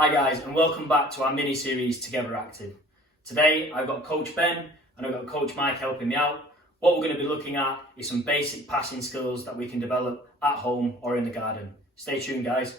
Hi guys, and welcome back to our mini series Together Active. Today I've got Coach Ben and I've got Coach Mike helping me out. What we're going to be looking at is some basic passing skills that we can develop at home or in the garden. Stay tuned guys.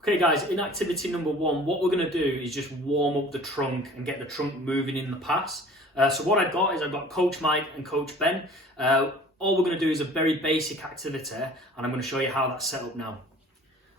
Okay guys, in activity number 1, what we're going to do is just warm up the trunk and get the trunk moving in the pass. So what I've got Coach Mike and Coach Ben. All we're going to do is a very basic activity and I'm going to show you how that's set up now.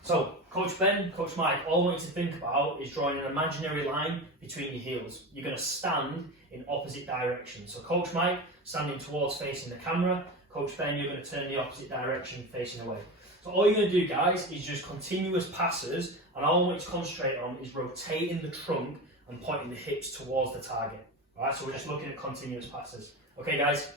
So, Coach Ben, Coach Mike, all I want you to think about is drawing an imaginary line between your heels. You're going to stand in opposite directions. So Coach Mike, standing towards facing the camera. Coach Ben, you're going to turn the opposite direction facing away. So all you're going to do, guys, is just continuous passes, and all I want you to concentrate on is rotating the trunk and pointing the hips towards the target. Alright, so we're just looking at continuous passes. Okay, guys?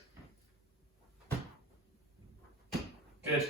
Good.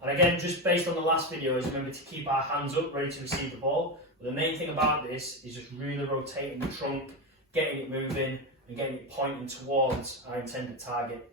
And again, just based on the last video, is remember to keep our hands up, ready to receive the ball. But the main thing about this is just really rotating the trunk, getting it moving, and getting it pointing towards our intended target.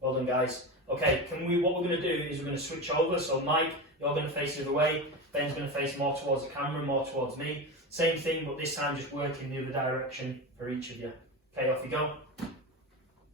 Well done, guys. Okay, what we're going to do is we're going to switch over. So Mike, you're going to face the other way. Ben's going to face more towards the camera, more towards me. Same thing, but this time just working the other direction for each of you. Okay, off you go.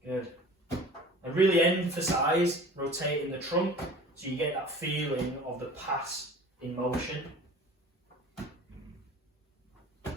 Good. And really emphasise rotating the trunk so you get that feeling of the pass in motion.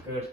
Good.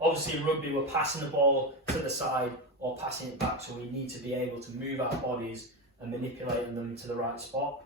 Obviously in rugby we're passing the ball to the side or passing it back, so we need to be able to move our bodies and manipulate them to the right spot.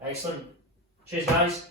Excellent. Cheers guys.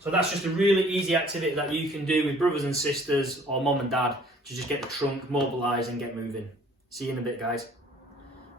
So that's just a really easy activity that you can do with brothers and sisters or mom and dad to just get the trunk mobilised and get moving. See you in a bit, guys.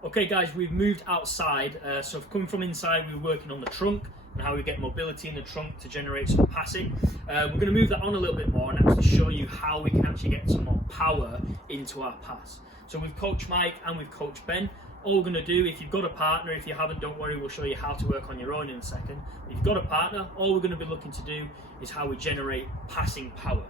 Okay, guys, we've moved outside. So coming from inside, we were working on the trunk and how we get mobility in the trunk to generate some passing. We're going to move that on a little bit more and actually show you how we can actually get some more power into our pass. So with Coach Mike and with Coach Ben, all we're going to do, if you've got a partner, if you haven't, don't worry, we'll show you how to work on your own in a second. If you've got a partner, all we're going to be looking to do is how we generate passing power.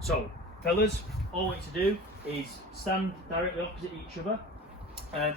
So, fellas, all I want you to do is stand directly opposite each other.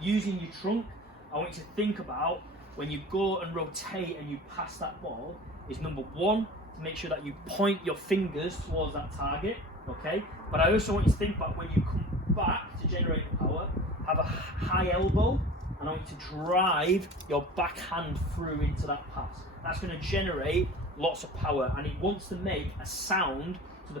Using your trunk, I want you to think about when you go and rotate and you pass that ball, is number 1, to make sure that you point your fingers towards that target, okay? But I also want you to think about when you come back to generate the power, have a high elbow, and I want you to drive your backhand through into that pass. That's going to generate lots of power, and it wants to make a sound to the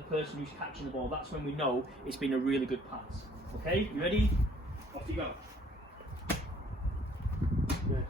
person who's catching the ball. That's when we know it's been a really good pass. Okay, you ready? Off you go. Good.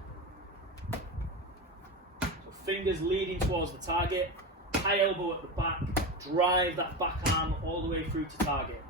So fingers leading towards the target, high elbow at the back, drive that back arm all the way through to target.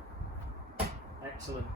Excellent.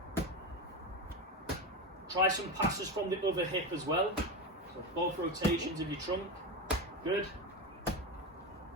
Try some passes from the other hip as well. So both rotations of your trunk. Good.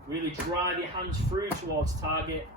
Really drive your hands through towards target.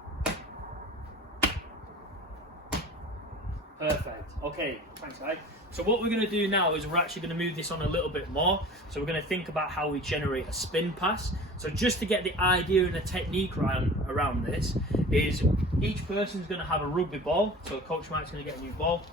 Perfect. Okay, thanks guys. So what we're going to do now is we're actually going to move this on a little bit more. So we're going to think about how we generate a spin pass. So just to get the idea and the technique around this, is each person's going to have a rugby ball. So Coach Mike's going to get a new ball.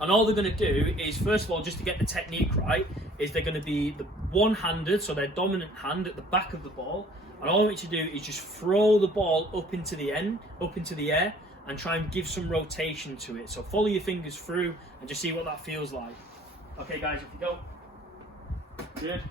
And all they're going to do is, first of all, just to get the technique right, is they're going to be the one-handed, so their dominant hand at the back of the ball. And all I want you to do is just throw the ball up into the air, and try and give some rotation to it. So follow your fingers through and just see what that feels like. Okay guys, if you go. Good.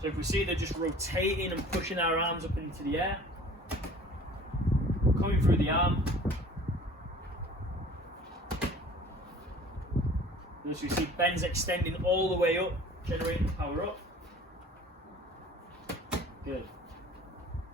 So if we see they're just rotating and pushing our arms up into the air, coming through the arm. As we see Ben's extending all the way up, generating the power up. Good.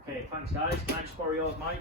Okay, thanks guys. Nice for yours, Mike.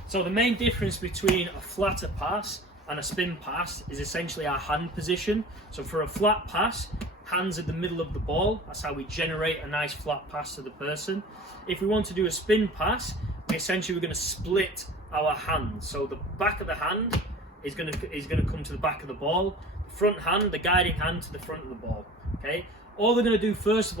So the main difference between a flatter pass and a spin pass is essentially our hand position. So for a flat pass, hands in the middle of the ball. That's how we generate a nice flat pass to the person. If we want to do a spin pass, we're going to split our hands. So the back of the hand is going to come to the back of the ball. The front hand, the guiding hand, to the front of the ball. Okay. All they're going to do first of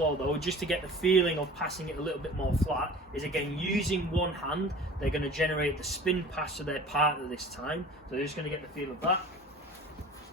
all though, just to get the feeling of passing it a little bit more flat, is again using one hand, they're going to generate the spin pass to their partner this time. So they're just going to get the feel of that.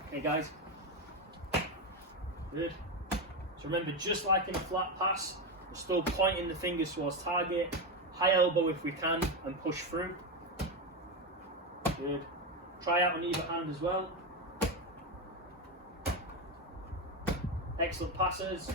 Okay guys. Good. So remember, just like in a flat pass, we're still pointing the fingers towards target, high elbow if we can, and push through. Good. Try out on either hand as well. Excellent passes.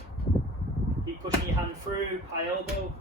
Keep pushing your hand through, high elbow.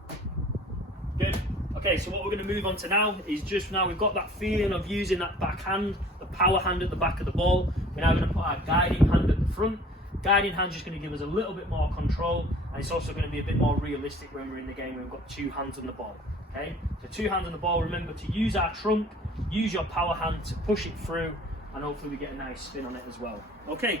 Good. Okay, so what we're going to move on to now is just now we've got that feeling of using that back hand, the power hand at the back of the ball. We're now going to put our guiding hand at the front. Guiding hand is just going to give us a little bit more control, and it's also going to be a bit more realistic when we're in the game when we've got two hands on the ball. Okay, so two hands on the ball. Remember to use our trunk, use your power hand to push it through, and hopefully we get a nice spin on it as well. Okay,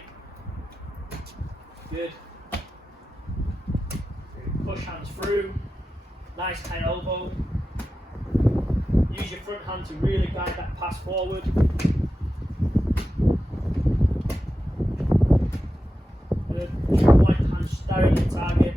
good. Push hands through, nice high elbow. Use your front hand to really guide that pass forward. Good. Right hand staring at the target.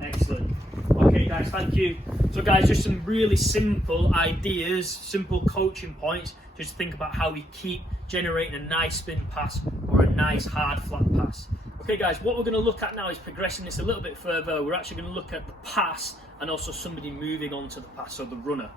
Excellent. Okay guys, thank you. So guys, just some really simple ideas, simple coaching points. Just think about how we keep generating a nice spin pass or a nice hard flat pass. Okay guys, what we're going to look at now is progressing this a little bit further. We're actually going to look at the pass and also somebody moving on to the pass, so the runner.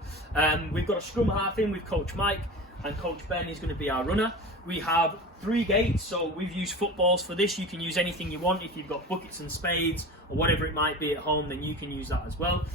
We've got a scrum half in with Coach Mike, and Coach Ben is going to be our runner. We have 3 gates, so we've used footballs for this. You can use anything you want. If you've got buckets and spades or whatever it might be at home, then you can use that as well.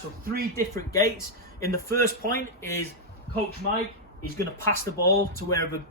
So 3 different gates. In the first point is Coach Mike is going to pass the ball to wherever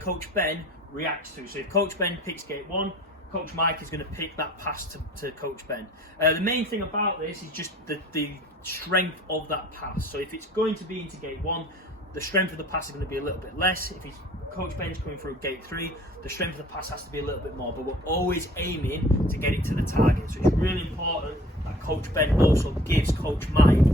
Coach Ben reacts to. So if Coach Ben picks gate 1, Coach Mike is going to pick that pass to Coach Ben. The main thing about this is just the strength of that pass. So if it's going to be into gate 1, the strength of the pass is going to be a little bit less. If Coach Ben's coming through gate 3, the strength of the pass has to be a little bit more. But we're always aiming to get it to the target. So it's really important that Coach Ben also gives Coach Mike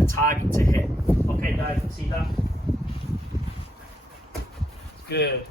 a target to hit. Okay guys, let's see that. Good.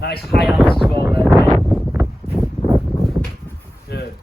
Nice high hands as well there, Ben. Good.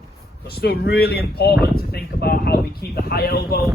So still really important to think about how we keep the high elbow,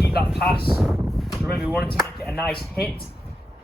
keep that pass. So remember, we wanted to make it a nice hit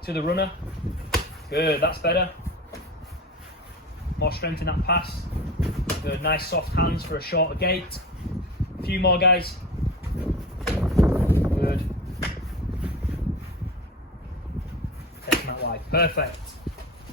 to the runner. Good, that's better. More strength in that pass. Good, nice soft hands for a shorter gate. A few more guys. Good. Taking that wide, perfect.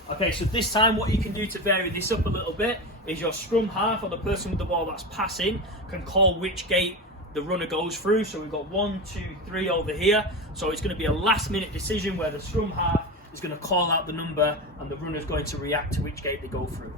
Okay, so this time what you can do to vary this up a little bit is your scrum half, or the person with the ball that's passing, can call which gate the runner goes through. So we've got 1, 2, 3 over here. So it's going to be a last minute decision where the scrum half is going to call out the number and the runner's going to react to which gate they go through.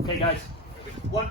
Okay guys, 1,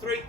3.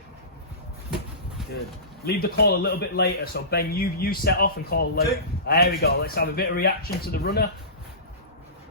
Good. Leave the call a little bit later, so Ben, you set off and call later. There we go, let's have a bit of reaction to the runner.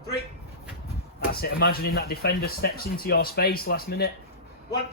3. That's it, imagining that defender steps into your space last minute. 1.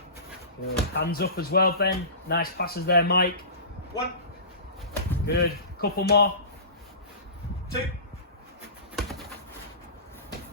Good. Hands up as well, Ben. Nice passes there, Mike. 1. Good. Couple more. 2.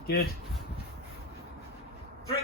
Good. 3.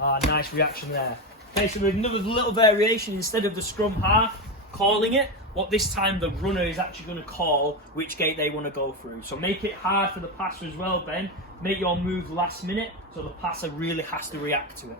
Ah, nice reaction there. Okay, so with another little variation, instead of the scrum half calling it, what this time the runner is actually going to call which gate they want to go through. So make it hard for the passer as well, Ben. Make your move last minute, so the passer really has to react to it.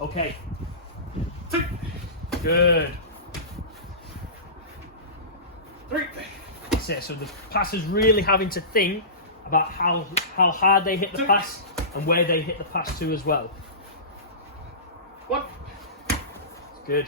Okay. 2. Good. 3. That's it. So the passer's really having to think about how hard they hit the pass and where they hit the pass to as well. 1. Good.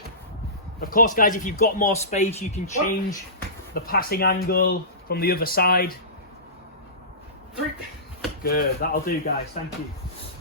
Of course, guys, if you've got more space, you can change the passing angle from the other side. 3. Good, that'll do, guys, thank you.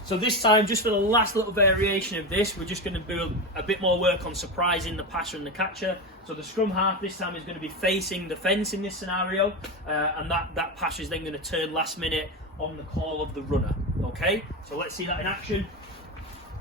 So this time, just for the last little variation of this, we're just going to do a bit more work on surprising the passer and the catcher. So the scrum half this time is going to be facing the fence in this scenario, and that passer is then going to turn last minute on the call of the runner. Okay, so let's see that in action.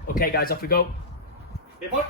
Okay, guys, off we go. Hit one.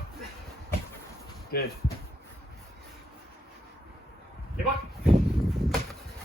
Good. Hit one.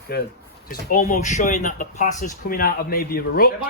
Good. Just almost showing that the passer's coming out of maybe of a ruck.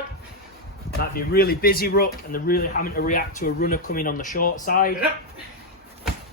That'd be a really busy ruck, and they're really having to react to a runner coming on the short side.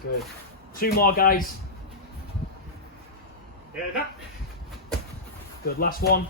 Good. 2 more, guys. Good. Last one.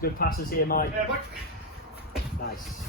Good passes here, Mike. Yeah, Mike. Nice.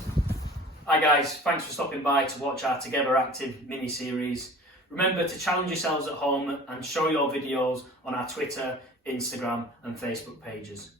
Hi guys, thanks for stopping by to watch our Together Active mini-series. Remember to challenge yourselves at home and show your videos on our Twitter, Instagram and Facebook pages.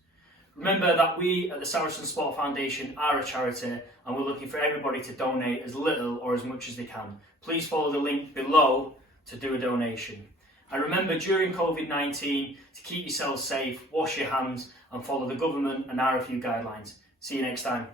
Remember that we at the Saracens Sport Foundation are a charity and we're looking for everybody to donate as little or as much as they can. Please follow the link below to do a donation. And remember during COVID-19 to keep yourselves safe, wash your hands and follow the government and RFU guidelines. See you next time.